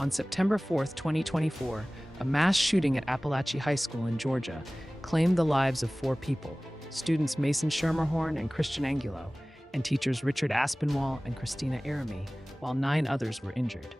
On September 4, 2024, a mass shooting at Apalachee High School in Georgia claimed the lives of 4 people, students Mason Schermerhorn and Christian Angulo, and teachers Richard Aspinwall and Christina Aramy, while 9 others were injured.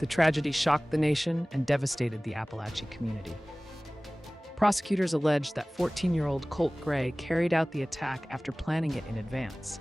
The tragedy shocked the nation and devastated the Apalachee community. Prosecutors alleged that 14-year-old Colt Gray carried out the attack after planning it in advance.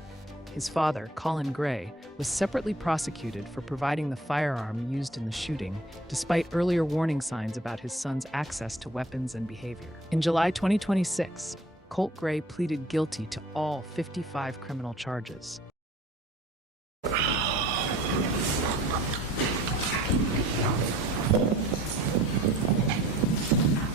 His father, Colt Gray, was separately prosecuted for providing the firearm used in the shooting, despite earlier warning signs about his son's access to weapons and behavior. In July 2026, Colt Gray pleaded guilty to all 55 criminal charges.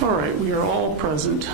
All right, we are all present.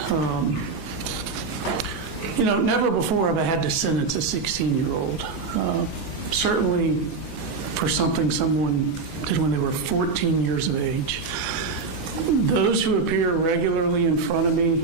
Never before have I had to sentence a 16-year-old. Certainly for something someone did when they were 14 years of age. Those who appear regularly in front of me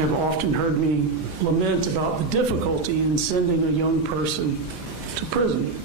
have often heard me lament about the difficulty in sending a young person to prison.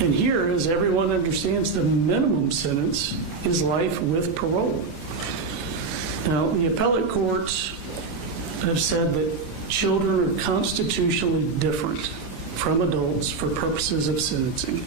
And here, as everyone understands, the minimum sentence is life with parole. Now, the appellate courts have said that children are constitutionally different from adults for purposes of sentencing.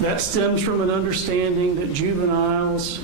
That stems from an understanding that juveniles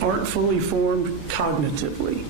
aren't fully formed cognitively.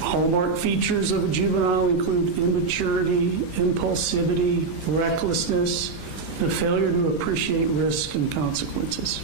Hallmark features of a juvenile include immaturity, impulsivity, recklessness, and a failure to appreciate risk and consequences.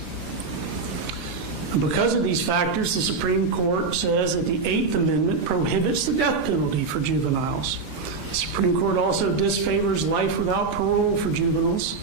And because of these factors, the Supreme Court says that the 8th Amendment prohibits the death penalty for juveniles. The Supreme Court also disfavors life without parole for juveniles,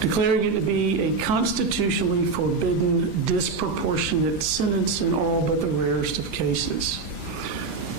declaring it to be a constitutionally forbidden, disproportionate sentence in all but the rarest of cases.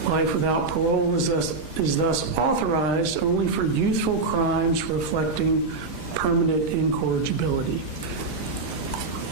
Life without parole is thus authorized only for youthful crimes reflecting permanent incorrigibility.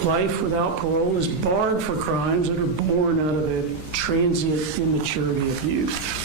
Life without parole is barred for crimes that are born out of a transient immaturity of youth.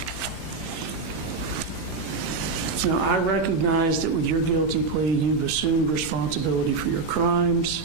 Now, I recognize that with your guilty plea, you've assumed responsibility for your crimes.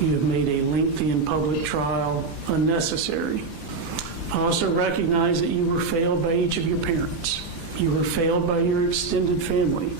You have made a lengthy and public trial unnecessary. I also recognize that you were failed by each of your parents. You were failed by your extended family.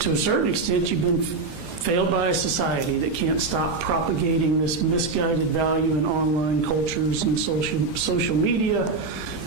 To a certain extent, you've been failed by a society that can't stop propagating this misguided value in online cultures and social media,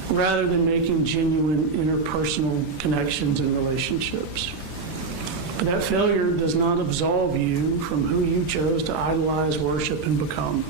rather than making genuine interpersonal connections and relationships. But that failure does not absolve you from who you chose to idolize, worship, and become.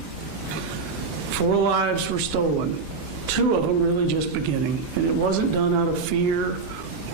4 lives were stolen, 2 of them really just beginning, and it wasn't done out of fear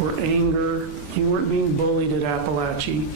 or anger. You weren't being bullied at Apalachee.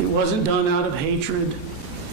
It wasn't done out of hatred.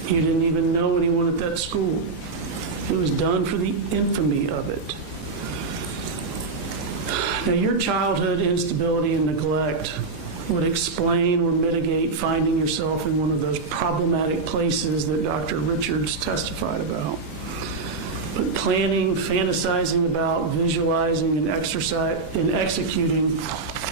You didn't even know anyone at that school. It was done for the infamy of it. Now, your childhood instability and neglect would explain or mitigate finding yourself in one of those problematic places that Dr. Richards testified about. But planning, fantasizing about, visualizing, and executing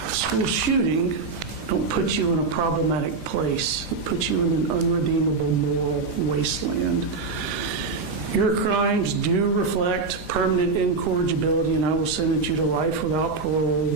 school shooting don't put you in a problematic place. It puts you in an unredeemable moral wasteland. Your crimes do reflect permanent incorrigibility, and I will sentence you to life without parole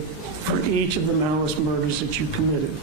for each of the malice murders that you committed.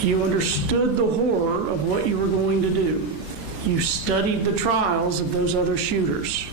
You understood the horror of what you were going to do. You studied the trials of those other shooters.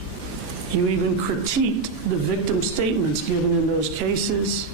You even critiqued the victim statements given in those cases,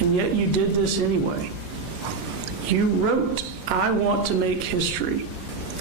and yet you did this anyway. You wrote, "I want to make history.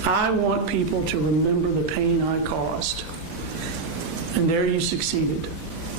I want people to remember the pain I caused." And there you succeeded.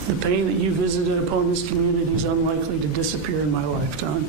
The pain that you visited upon this community is unlikely to disappear in my lifetime.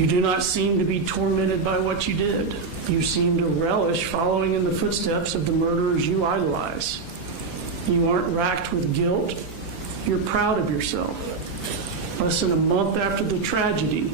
You do not seem to be tormented by what you did. You seem to relish following in the footsteps of the murderers you idolize. You aren't racked with guilt. You're proud of yourself. Less than a month after the tragedy,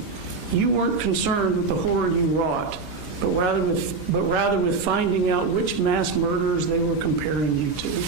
you weren't concerned with the horror you wrought, but rather with finding out which mass murderers they were comparing you to.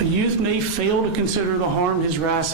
A youth may fail to consider the harm his rash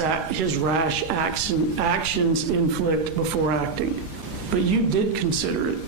actions inflict before acting, but you did consider it.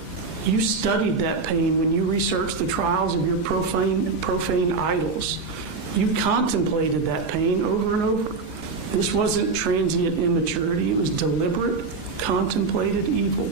You studied that pain when you researched the trials of your profane idols. You contemplated that pain over and over. This wasn't transient immaturity. It was deliberate, contemplated evil.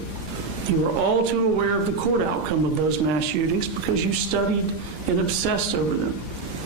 You were all too aware of the court outcome of those mass shootings because you studied and obsessed over them.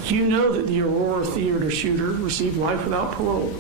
You know that the Aurora Theater shooter received life without parole.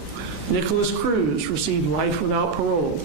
Nicholas Cruz received life without parole.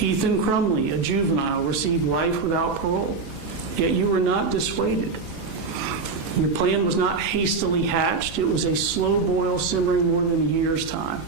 Ethan Crumley, a juvenile, received life without parole. Yet you were not dissuaded. Your plan was not hastily hatched. It was a slow boil simmering more than a year's time.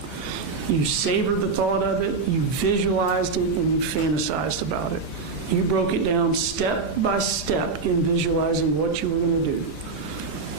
You savored the thought of it, you visualized it, and you fantasized about it. You broke it down step by step in visualizing what you were going to do.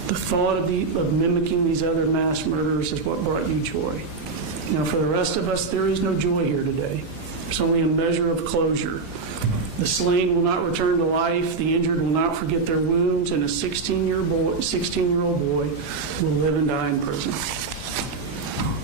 The thought of mimicking these other mass murderers is what brought you joy. Now, for the rest of us, there is no joy here today. There's only a measure of closure. The slain will not return to life, the injured will not forget their wounds, and a 16-year-old boy will live and die in prison.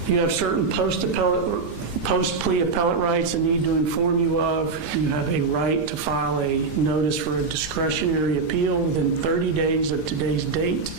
You have certain post-plea appellate rights I need to inform you of. You have a right to file a notice for a discretionary appeal within 30 days of today's date.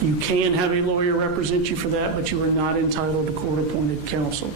You can have a lawyer represent you for that, but you are not entitled to court-appointed counsel.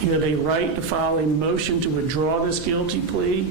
You have a right to file a motion to withdraw this guilty plea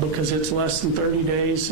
because it's less than 30 days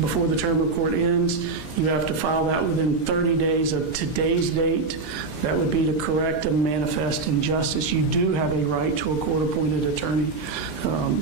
before the term of court ends. You have to file that within 30 days of today's date. That would be to correct a manifest injustice. You do have a right to a court-appointed attorney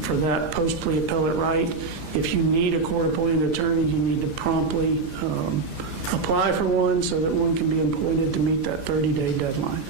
for that post-plea appellate right. If you need a court-appointed attorney, you need to promptly apply for one so that one can be appointed to meet that 30-day deadline.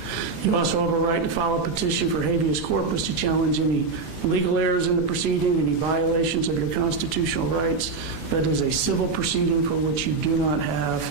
You also have a right to file a petition for habeas corpus to challenge any legal errors in the proceeding, any violations of your constitutional rights. That is a civil proceeding for which you do not have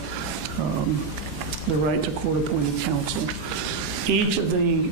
the right to court-appointed counsel. Each of the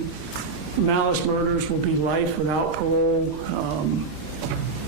malice murders will be life without parole,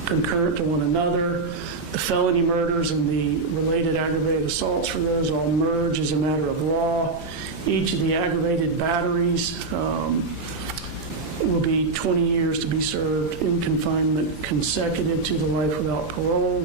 concurrent to one another. The felony murders and the related aggravated assaults for those all merge as a matter of law. Each of the aggravated batteries will be 20 years to be served in confinement consecutive to the life without parole.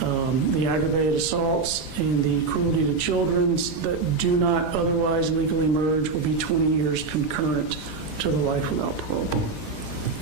The aggravated assaults and the cruelty to children that do not otherwise legally merge will be 20 years concurrent to the life without parole.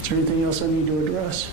Is there anything else I need to address?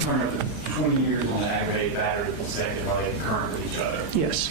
20 years on the aggravated battery consecutively and current with each other. Yes.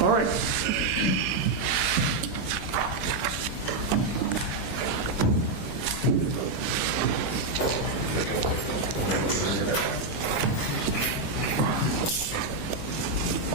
All right.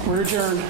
We're adjourned.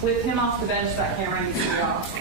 With him off the bench, that camera needs to be off.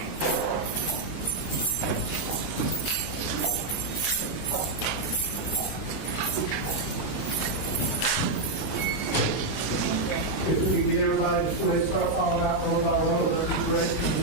If we can get everybody before they start falling out row by row, that'd be great.